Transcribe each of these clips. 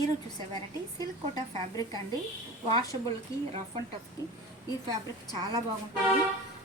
ఈరోజు చూసే variety silk quota fabric అండి. వాషబుల్కి, రఫ్ అండ్ టఫ్కి ఈ ఫ్యాబ్రిక్ చాలా బాగుంటుంది.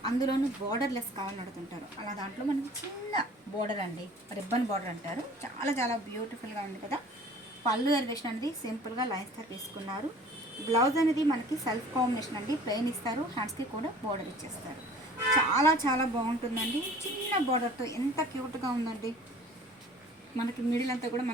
అందులోనూ బోర్డర్లెస్ కావాలని అడుగుతుంటారు. అలా దాంట్లో మనకి చిన్న బోర్డర్ అండి, రిబ్బన్ బోర్డర్ అంటారు. చాలా చాలా బ్యూటిఫుల్గా ఉంది కదా. పళ్ళు ఎలివేషన్ అనేది సింపుల్గా లైన్స్తో తీసుకున్నారు. బ్లౌజ్ అనేది మనకి సెల్ఫ్ కాంబినేషన్ అండి, ప్లెయిన్ ఇస్తారు. హ్యాండ్స్కి కూడా బోర్డర్ ఇచ్చేస్తారు. చాలా చాలా బాగుంటుందండి. చిన్న బోర్డర్తో ఎంత క్యూట్గా ఉందండి. మనకి మిడిల్ అంతా కూడా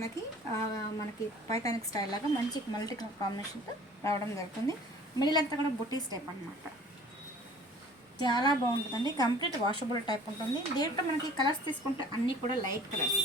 మనకి పైథానిక్ స్టైల్ లాగా మంచి మల్టీ కలర్ కాంబినేషన్తో రావడం జరుగుతుంది. మిడిల్ అంతా కూడా బుటీస్ టైప్ అనమాట. చాలా బాగుంటుందండి. కంప్లీట్ వాషబుల్ టైప్ ఉంటుంది. దీంట్లో మనకి కలర్స్ తీసుకుంటే అన్నీ కూడా లైట్ కలర్స్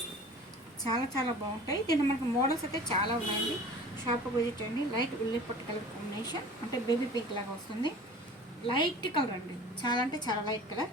చాలా చాలా బాగుంటాయి. దీంట్లో మనకి మోడల్స్ అయితే చాలా ఉన్నాయండి. షాప్కి విజిట్ చేయండి. లైట్ ఉల్లి పొట్టు కలర్ కాంబినేషన్, అంటే బేబీ పింక్ లాగా వస్తుంది. లైట్ కలర్ అండి, చాలా అంటే చాలా light colour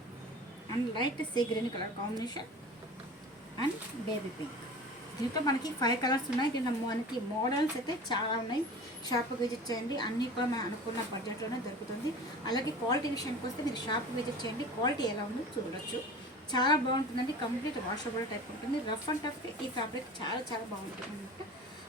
and light sea green colour combination and baby pink. దీంట్లో మనకి 5 కలర్స్ ఉన్నాయి. దీంట్లో మనకి మోడల్స్ అయితే చాలా ఉన్నాయి. షాప్కి విజిట్ చేయండి. అన్నీ కూడా మనం అనుకున్న బడ్జెట్లోనే దొరుకుతుంది. అలాగే క్వాలిటీ విషయానికి వస్తే మీరు షాప్కి విజిట్ చేయండి. క్వాలిటీ ఎలా ఉందో చూడవచ్చు. చాలా బాగుంటుందండి. కంప్లీట్ వాషబుల్ టైప్ ఉంటుంది. రఫ్ అండ్ టఫ్ ఈ ఫ్యాబ్రిక్ చాలా చాలా బాగుంటుంది అనమాట.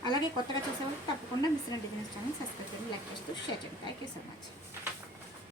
అలాగే కొత్తగా చూసేవాళ్ళు తప్పకుండా మిస్ డిజైన్స్ ఛానల్ సబ్స్క్రైబ్ చేయండి, లైక్ చేస్తూ షేర్ చేయండి. Thank you so much.